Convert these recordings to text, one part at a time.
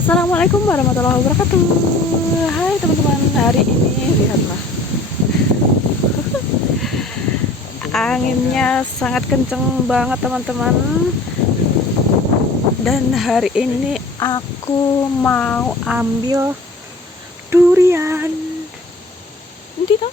Assalamualaikum warahmatullahi wabarakatuh. Hai teman-teman, hari ini lihatlah anginnya sangat kenceng banget teman-teman. Dan hari ini aku mau ambil durian. Nanti toh?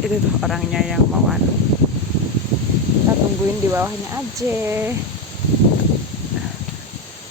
Itu tuh orangnya yang mau anu. Kita tungguin di bawahnya aja.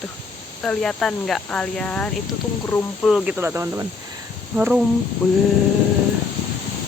Tuh, kelihatan nggak kalian? Itu tuh ngerumpul gitu loh teman-teman. Ngerumpul.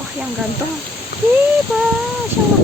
Oh, yang ganteng. Masya Allah.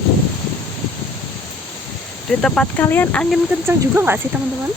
Di tempat kalian angin kencang juga nggak sih teman-teman?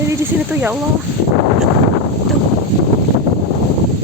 Jadi di sini tuh ya Allah, tuh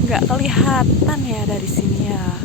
nggak kelihatan ya dari sini ya.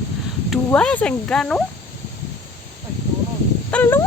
Dua sengganu, telu,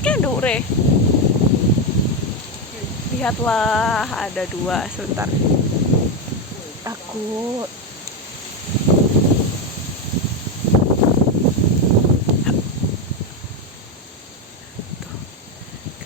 kendure. Lihatlah ada dua sebentar. Takut.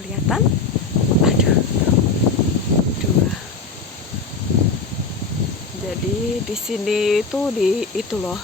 Kelihatan? Aduh, dua. Jadi di sini tuh itu loh,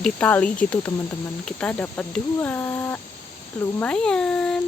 di tali gitu teman-teman. Kita dapat dua, lumayan.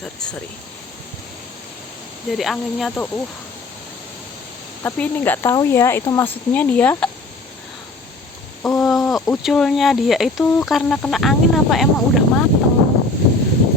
Sorry. Jadi anginnya tuh, tapi ini nggak tahu ya, itu maksudnya dia. Uculnya dia itu karena kena angin apa emang udah mateng?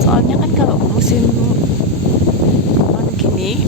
Soalnya kan kalau musim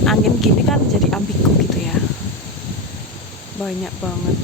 angin gini kan jadi ambigu gitu ya. Banyak banget.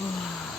Wah,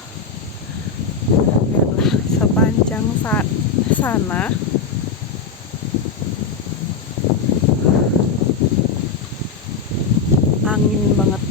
lihatlah sepanjang sana. Angin banget.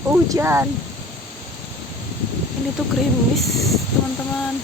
Hujan. Ini tuh gerimis teman-teman.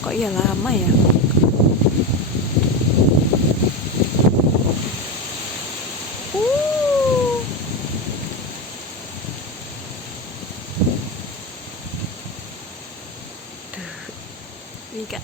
Kok ya lama ya? Wika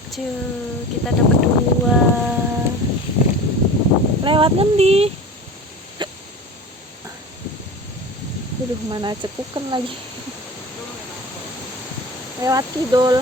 kita dapat dua. Lewat ngendi? Aduh, mana cekukan lagi. Lewat kidul.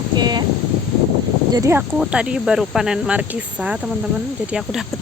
Oke. Jadi aku tadi baru panen markisa teman-teman. Jadi aku dapat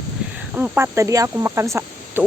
4. Tadi aku makan 1.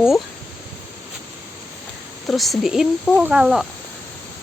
Terus diinfo kalau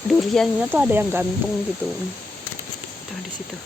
duriannya tuh ada yang gantung gitu. Tuh di situ.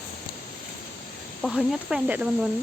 Pohonnya tuh pendek teman-teman.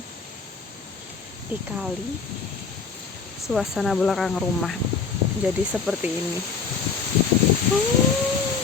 Di kali. Suasana belakang rumah. Jadi seperti ini.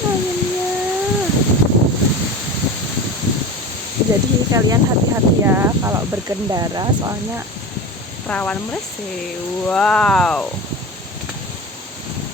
Anginnya. Jadi kalian hati-hati ya kalau berkendara, soalnya rawan meleset.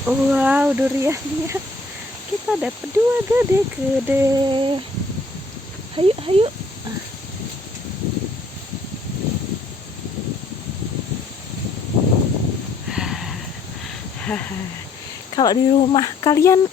Wow, duriannya. Kita dapat 2 gede-gede. Hayu. Kalau di rumah kalian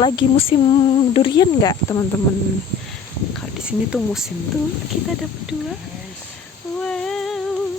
lagi musim durian nggak teman-teman? Kalau di sini tuh musim tuh kita dapat 2. Wow.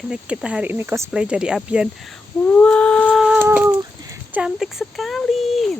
Ini kita hari ini cosplay jadi Abian. Wow, cantik sekali.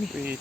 Nih.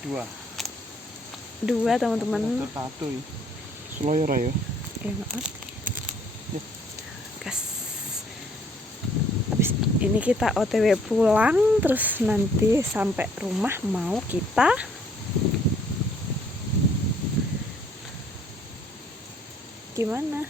Dua teman-teman. Satu ya. Sloyor ya. Ya maaf. Gas. Habis ini kita OTW pulang, terus nanti sampai rumah mau kita gimana?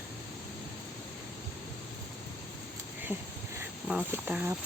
Mau kita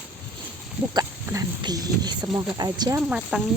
buka nanti. Semoga aja matang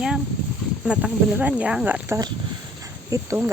beneran ya, nggak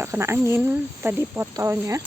kena angin tadi potolnya.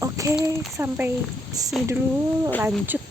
Oke, sampai sini dulu, lanjut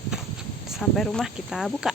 sampai rumah kita buka.